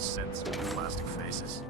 just synths with plastic faces.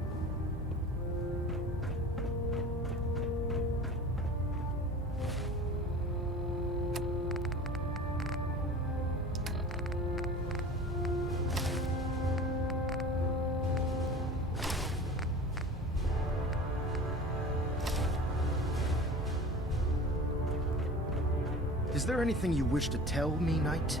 Is there anything you wish to tell me, Knight?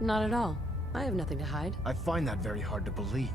Not at all. I have nothing to hide. I find that very hard to believe.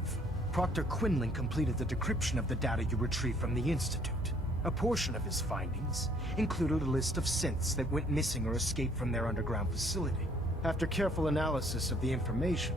Proctor Quinlan completed the decryption of the data you retrieved from the Institute. A portion of his findings included a list of synths that went missing or escaped from their underground facility. After careful analysis of the information,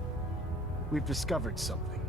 we've discovered something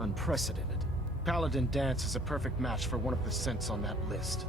unprecedented. Paladin Danse is a perfect match for one of the synths on that list.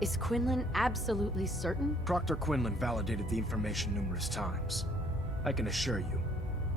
Is Quinlan absolutely certain? Proctor Quinlan validated the information numerous times. I can assure you,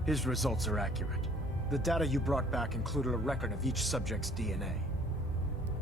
his results are accurate. The data you brought back included a record of each subject's DNA.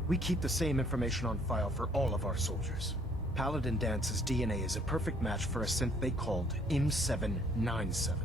We keep the same information on file for all of our soldiers. Paladin Dance's DNA is a perfect match for a synth they called M797.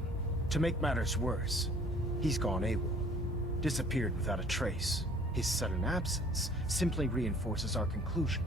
To make matters worse, he's gone AWOL, disappeared without a trace. His sudden absence simply reinforces our conclusion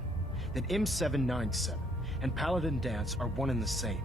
that M797 and Paladin Danse are one and the same.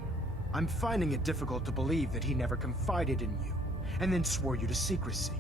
I'm finding it difficult to believe that he never confided in you, and then swore you to secrecy.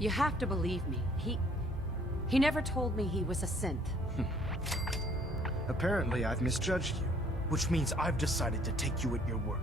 You have to believe me. He never told me he was a synth. Apparently, I've misjudged you, which means I've decided to take you at your word.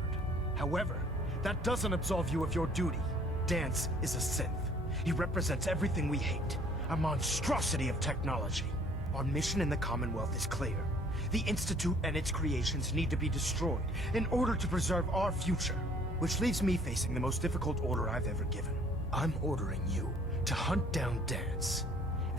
However, that doesn't absolve you of your duty. Danse is a synth. He represents everything we hate. A monstrosity of technology. Our mission in the Commonwealth is clear. The Institute and its creations need to be destroyed in order to preserve our future. Which leaves me facing the most difficult order I've ever given. I'm ordering you to hunt down Danse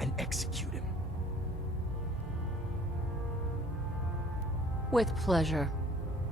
and execute him. With pleasure.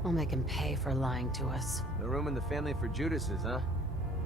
I'll make him pay for lying to us. No room in the family for Judases, huh?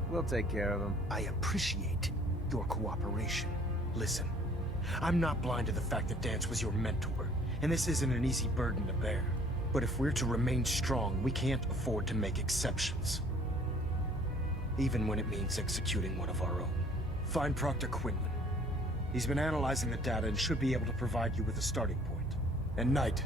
We'll take care of him. I appreciate your cooperation. Listen, I'm not blind to the fact that Danse was your mentor, and this isn't an easy burden to bear. But if we're to remain strong, we can't afford to make exceptions. Even when it means executing one of our own. Find Proctor Quinlan. He's been analyzing the data and should be able to provide you with a starting point. And Knight,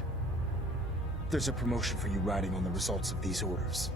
there's a promotion for you riding on the results of these orders.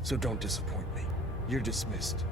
So don't disappoint me. You're dismissed.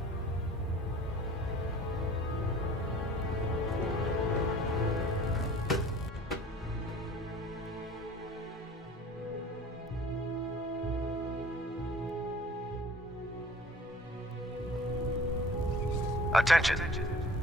Attention.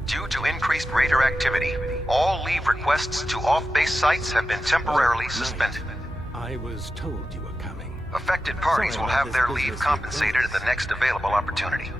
Due to increased raider activity, all leave requests to off-base sites have been temporarily suspended. I was told you were coming. Affected parties will have their leave compensated at the next available opportunity.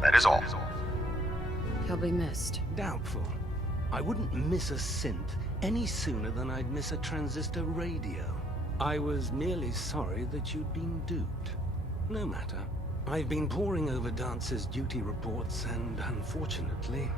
That is all. He'll be missed. Doubtful. I wouldn't miss a synth any sooner than I'd miss a transistor radio. I was merely sorry that you'd been duped. No matter. I've been poring over Dance's duty reports, and unfortunately,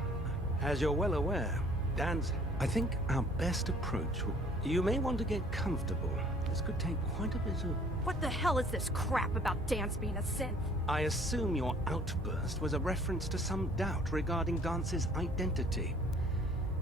as you're well aware, Danse, I think our best approach will... You may want to get comfortable. This could take quite a bit of... What the hell is this crap about Danse being a synth? I assume your outburst was a reference to some doubt regarding Dance's identity.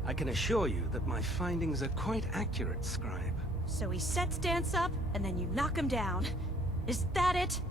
I can assure you that my findings are quite accurate, Scribe. So he sets Danse up, and then you knock him down. Is that it?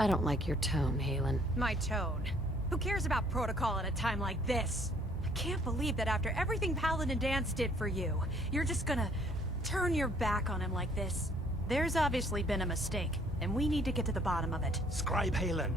I don't like your tone, Halen. My tone. Who cares about protocol at a time like this? I can't believe that after everything Paladin Danse did for you, you're just gonna turn your back on him like this. There's obviously been a mistake, and we need to get to the bottom of it. Scribe Halen,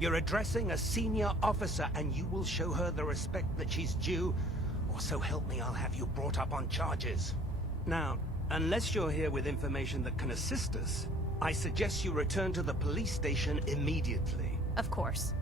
you're addressing a senior officer, and you will show her the respect that she's due, or so help me, I'll have you brought up on charges. Now, unless you're here with information that can assist us, I suggest you return to the police station immediately. Of course.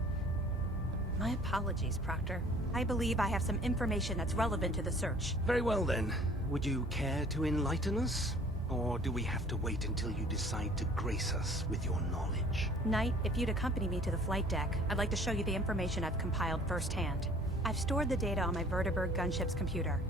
My apologies, Proctor. I believe I have some information that's relevant to the search. Very well then. Would you care to enlighten us? Or do we have to wait until you decide to grace us with your knowledge? Knight, if you'd accompany me to the flight deck, I'd like to show you the information I've compiled firsthand. I've stored the data on my Vertibird gunship's computer.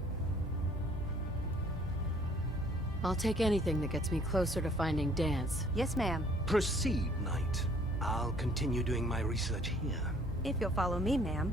I'll take anything that gets me closer to finding Dance. Yes, ma'am. Proceed, Knight. I'll continue doing my research here. If you'll follow me, ma'am.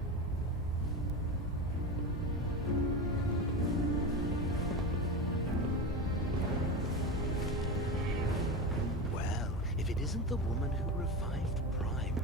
Well, if it isn't the woman who revived Prime.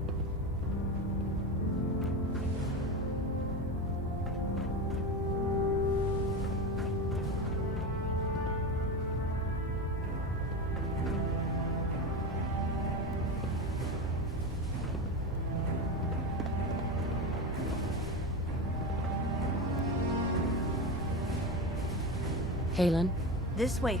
Halen? This way.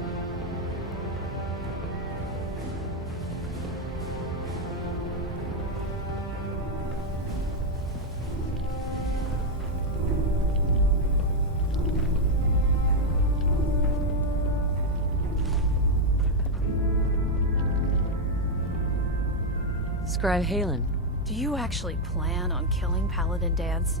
Scribe Halen. Do you actually plan on killing Paladin Dance?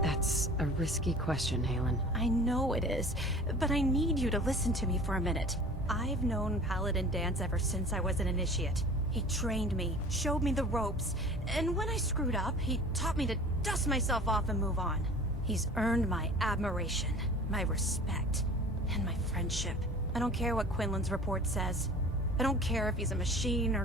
That's a risky question, Halen. I know it is, but I need you to listen to me for a minute. I've known Paladin Dance ever since I was an initiate. He trained me, showed me the ropes, and when I screwed up, he taught me to dust myself off and move on. He's earned my admiration, my respect, and my friendship. I don't care what Quinlan's report says. I don't care if he's a machine or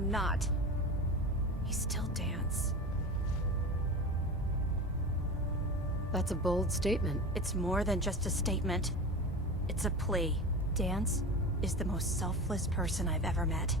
not. He's still Dance. That's a bold statement. It's more than just a statement. It's a plea. Dance is the most selfless person I've ever met.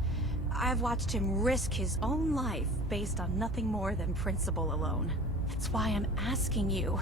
I've watched him risk his own life based on nothing more than principle alone. That's why I'm asking you.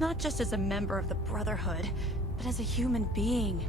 Not just as a member of the Brotherhood, but as a human being.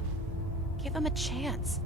Give him a chance.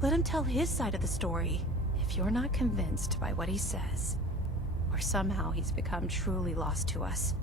Let him tell his side of the story. If you're not convinced by what he says, or somehow he's become truly lost to us,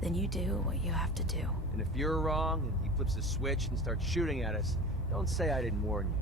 then you do what you have to do. And if you're wrong and he flips a switch and starts shooting at us, don't say I didn't warn you.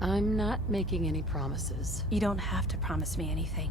I'm not making any promises. You don't have to promise me anything.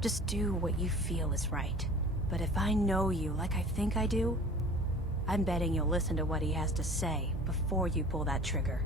Just do what you feel is right. But if I know you like I think I do, I'm betting you'll listen to what he has to say before you pull that trigger.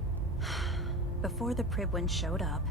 Before the Pribwin showed up,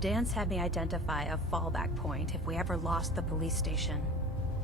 Dance had me identify a fallback point if we ever lost the police station.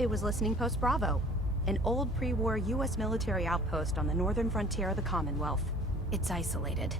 It was Listening Post Bravo, an old pre-war US military outpost on the northern frontier of the Commonwealth. It's isolated,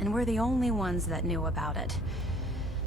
and we're the only ones that knew about it.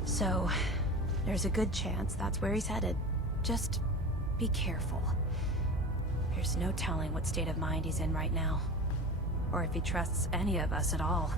So, there's a good chance that's where he's headed. Just be careful. There's no telling what state of mind he's in right now, or if he trusts any of us at all.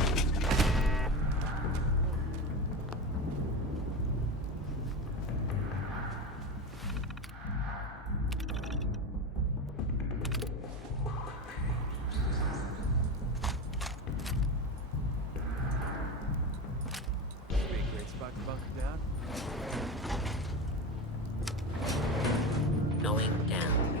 breakdown.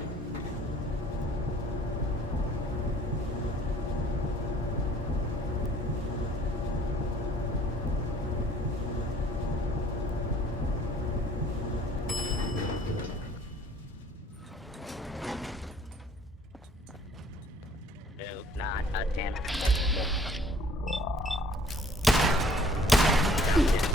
Do not attempt.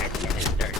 Administered.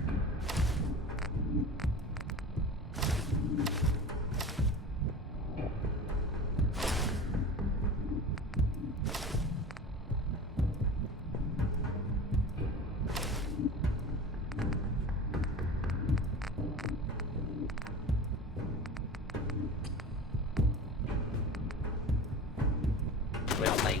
Will they?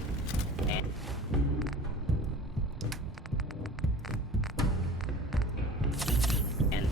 And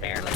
barely.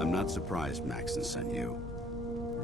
I'm not surprised Maxon sent you.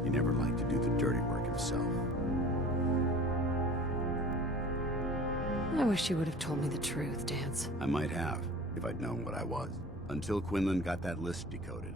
He never liked to do the dirty work himself. I wish you would have told me the truth, Dance. I might have, if I'd known what I was. Until Quinlan got that list decoded.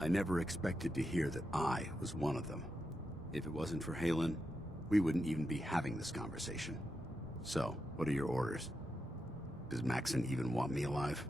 I never expected to hear that I was one of them. If it wasn't for Halen, we wouldn't even be having this conversation. So, what are your orders? Does Maxon even want me alive?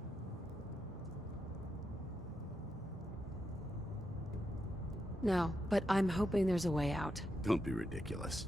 No, but I'm hoping there's a way out. Don't be ridiculous.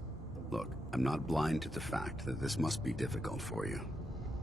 Look, I'm not blind to the fact that this must be difficult for you.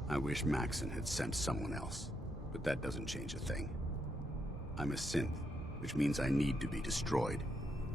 I wish Maxon had sent someone else, but that doesn't change a thing. I'm a synth, which means I need to be destroyed.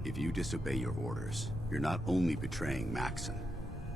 If you disobey your orders, you're not only betraying Maxon,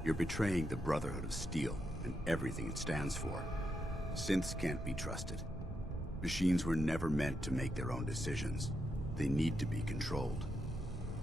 you're betraying the Brotherhood of Steel and everything it stands for. Synths can't be trusted. Machines were never meant to make their own decisions. They need to be controlled.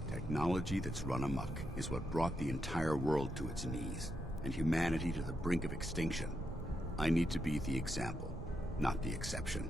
Technology that's run amok is what brought the entire world to its knees, and humanity to the brink of extinction. I need to be the example, not the exception.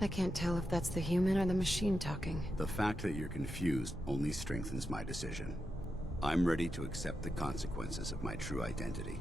I can't tell if that's the human or the machine talking. The fact that you're confused only strengthens my decision. I'm ready to accept the consequences of my true identity.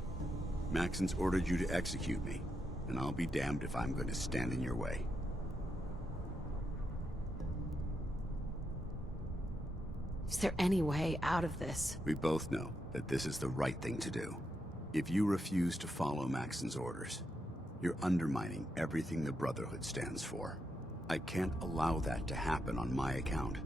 Maxon's ordered you to execute me, and I'll be damned if I'm going to stand in your way. Is there any way out of this? We both know that this is the right thing to do. If you refuse to follow Maxon's orders, you're undermining everything the Brotherhood stands for. I can't allow that to happen on my account.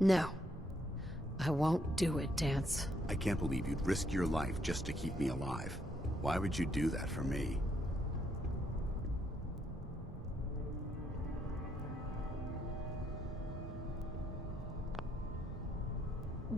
No. I won't do it, Dance. I can't believe you'd risk your life just to keep me alive. Why would you do that for me?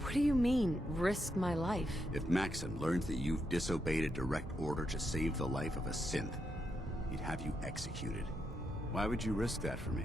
What do you mean, risk my life? If Maxon learns that you've disobeyed a direct order to save the life of a synth, he'd have you executed. Why would you risk that for me?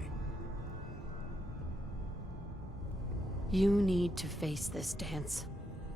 You need to face this, Dance.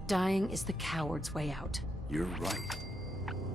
Dying is the coward's way out. You're right.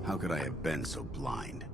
How could I have been so blind?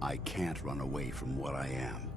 I can't run away from what I am.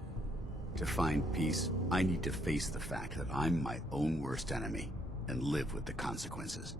To find peace, I need to face the fact that I'm my own worst enemy and live with the consequences.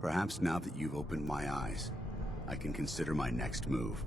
Perhaps now that you've opened my eyes, I can consider my next move.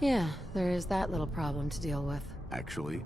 Yeah, there is that little problem to deal with. Actually,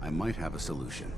I might have a solution.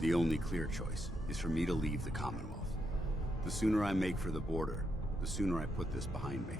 The only clear choice is for me to leave the Commonwealth. The sooner I make for the border, the sooner I put this behind me.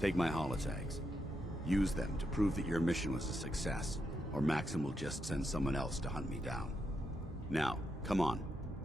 Take my holotags. Use them to prove that your mission was a success, or Maxim will just send someone else to hunt me down. Now, come on.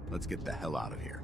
Let's get the hell out of here.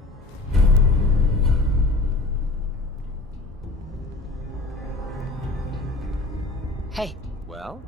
Hey. Well,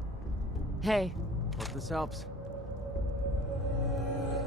Hey. hope this helps.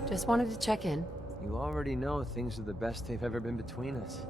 Just wanted to check in. You already know things are the best they've ever been between us.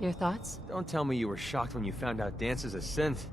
Your thoughts? Don't tell me you were shocked when you found out Dance is a synth.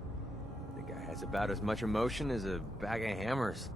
The guy has about as much emotion as a bag of hammers.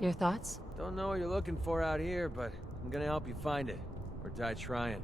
Your thoughts? Don't know what you're looking for out here, but I'm gonna help you find it. Or die trying.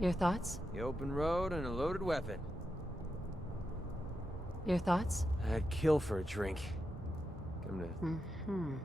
Your thoughts? The open road and a loaded weapon. Your thoughts? I'd kill for a drink. Come to... Mm-hmm.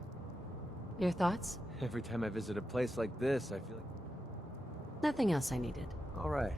Your thoughts? Every time I visit a place like this, I feel like... Nothing else I needed. All right.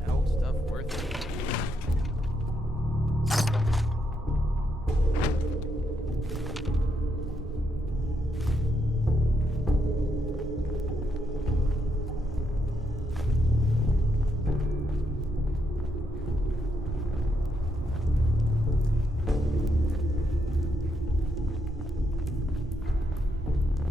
That old stuff worth it?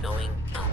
Going up.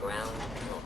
Ground floor.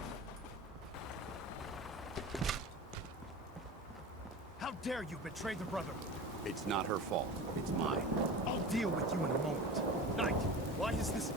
How dare you betray the Brotherhood? It's not her fault. It's mine. I'll deal with you in a moment. Knight, why has this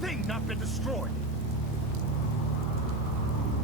thing not been destroyed?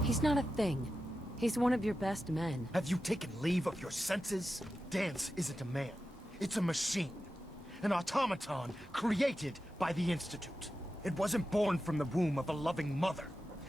He's not a thing. He's one of your best men. Have you taken leave of your senses? Dance isn't a man. It's a machine. An automaton created by the Institute. It wasn't born from the womb of a loving mother.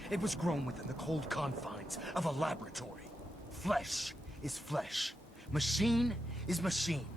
It was grown within the cold confines of a laboratory. Flesh is flesh. Machine is machine.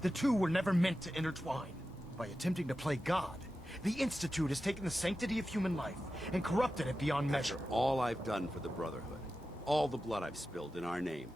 The two were never meant to intertwine. By attempting to play God, the Institute has taken the sanctity of human life and corrupted it beyond measure. All I've done for the Brotherhood. All the blood I've spilled in our name.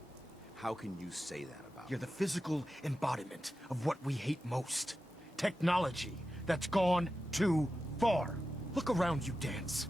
How can you say that about You're the physical embodiment of what we hate most. Technology that's gone too far. Look around you, Dance.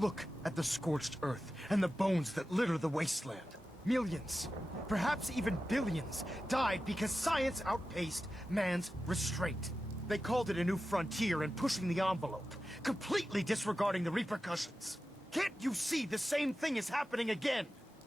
Look at the scorched earth and the bones that litter the wasteland. Millions, perhaps even billions, died because science outpaced man's restraint. They called it a new frontier and pushing the envelope, completely disregarding the repercussions. Can't you see the same thing is happening again?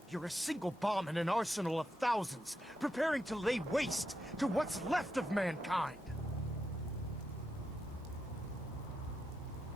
You're a single bomb in an arsenal of thousands, preparing to lay waste to what's left of mankind.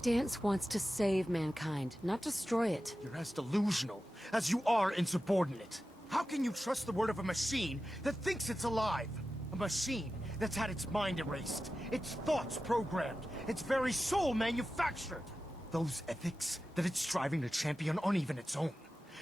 Dance wants to save mankind, not destroy it. You're as delusional as you are insubordinate. How can you trust the word of a machine that thinks it's alive? A machine that's had its mind erased, its thoughts programmed, its very soul manufactured. Those ethics that it's striving to champion aren't even its own.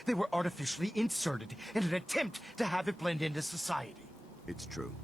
They were artificially inserted in an attempt to have it blend into society. It's true.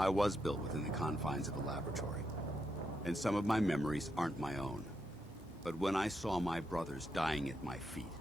I was built within the confines of the laboratory. And some of my memories aren't my own. But when I saw my brothers dying at my feet,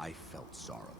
I felt sorrow.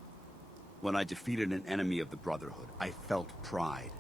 When I defeated an enemy of the Brotherhood, I felt pride.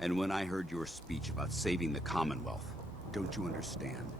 And when I heard your speech about saving the Commonwealth, don't you understand?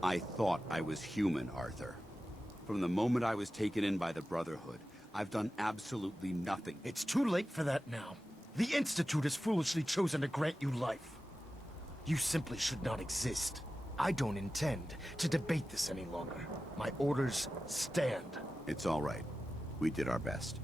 I thought I was human, Arthur. From the moment I was taken in by the Brotherhood, I've done absolutely nothing. It's too late for that now. The Institute has foolishly chosen to grant you life. You simply should not exist. I don't intend to debate this any longer. My orders stand. It's all right. We did our best.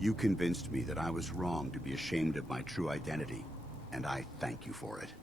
You convinced me that I was wrong to be ashamed of my true identity, and I thank you for it.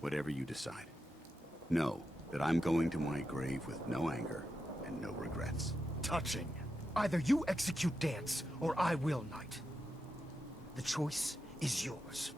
Whatever you decide. Know that I'm going to my grave with no anger and no regrets. Touching. Either you execute Dance, or I will, Knight. The choice is yours.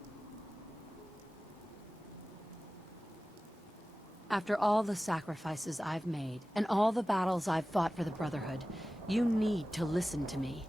After all the sacrifices I've made, and all the battles I've fought for the Brotherhood, you need to listen to me.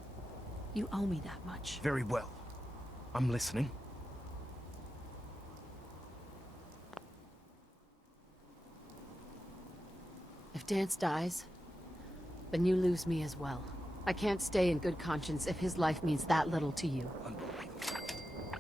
You owe me that much. Very well. I'm listening. If Dance dies, then you lose me as well. I can't stay in good conscience if his life means that little to you. Unbelievable.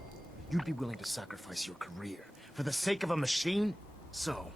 You'd be willing to sacrifice your career for the sake of a machine? So,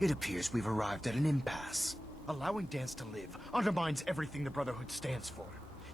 it appears we've arrived at an impasse. Allowing Dance to live undermines everything the Brotherhood stands for.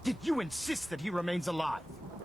Yet you insist that he remains alive,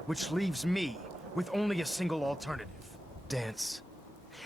which leaves me with only a single alternative. Dance,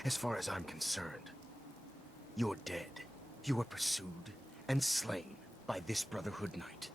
as far as I'm concerned, you're dead. You were pursued and slain by this Brotherhood Knight,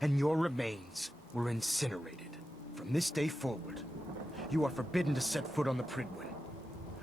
and your remains were incinerated. From this day forward, you are forbidden to set foot on the Pridwin,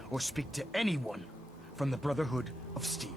or speak to anyone from the Brotherhood of Steel.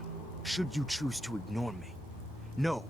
Should you choose to ignore me, know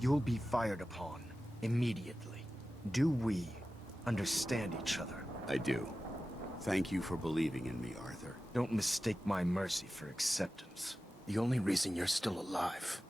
you'll be fired upon immediately. Do we understand each other? I do. Thank you for believing in me, Arthur. Don't mistake my mercy for acceptance. The only reason you're still alive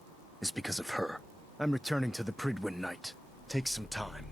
is because of her. I'm returning to the Pridwin Knight. Take some time.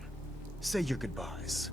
Say your goodbyes.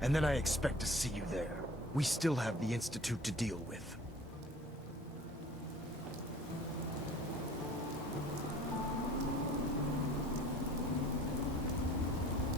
And then I expect to see you there. We still have the Institute to deal with.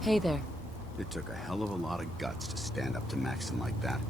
Hey there. It took a hell of a lot of guts to stand up to Maxon like that.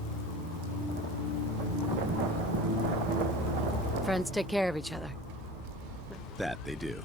Friends take care of each other. That they do.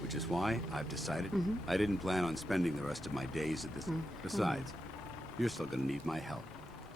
Which is why I've decided I didn't plan on spending the rest of my days at this. Besides, you're still gonna need my help.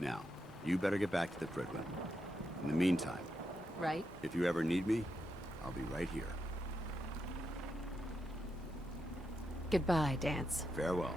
Now, you better get back to the Pridwin. In the meantime, Right? if you ever need me, I'll be right here. Goodbye, Dance. Farewell.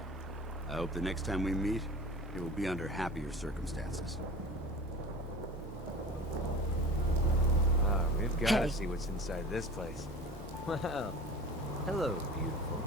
I hope the next time we meet, it will be under happier circumstances. We've gotta see what's inside this place. Wow. Hello, beautiful.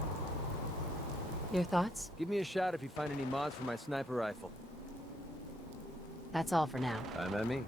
Your thoughts? Give me a shot if you find any mods for my sniper rifle. That's all for now. I'm at me.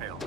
Hail.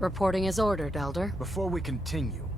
Reporting as ordered, Elder. Before we continue,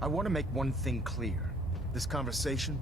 I want to make one thing clear. This conversation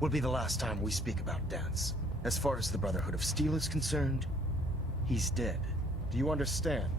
will be the last time we speak about Dance. As far as the Brotherhood of Steel is concerned, he's dead. Do you understand?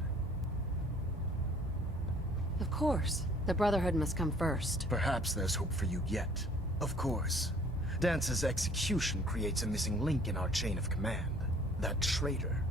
Of course. The Brotherhood must come first. Perhaps there's hope for you yet. Of course. Dance's execution creates a missing link in our chain of command. That traitor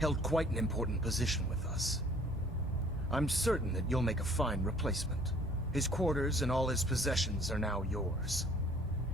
held quite an important position with us. I'm certain that you'll make a fine replacement. His quarters and all his possessions are now yours,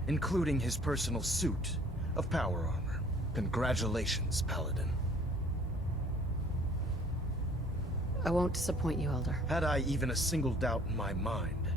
including his personal suit of power armor. Congratulations, Paladin. I won't disappoint you, Elder. Had I even a single doubt in my mind,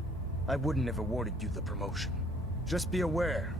I wouldn't have awarded you the promotion. Just be aware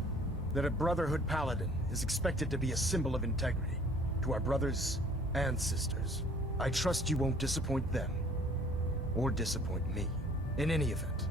that a Brotherhood Paladin is expected to be a symbol of integrity to our brothers and sisters. I trust you won't disappoint them, or disappoint me. In any event,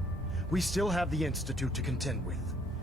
we still have the Institute to contend with,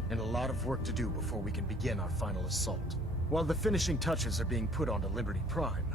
and a lot of work to do before we can begin our final assault. While the finishing touches are being put onto Liberty Prime,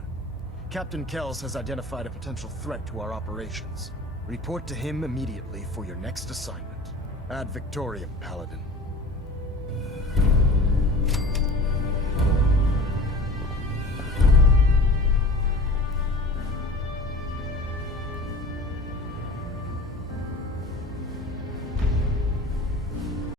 Captain Kells has identified a potential threat to our operations. Report to him immediately for your next assignment. Ad Victoriam, Paladin.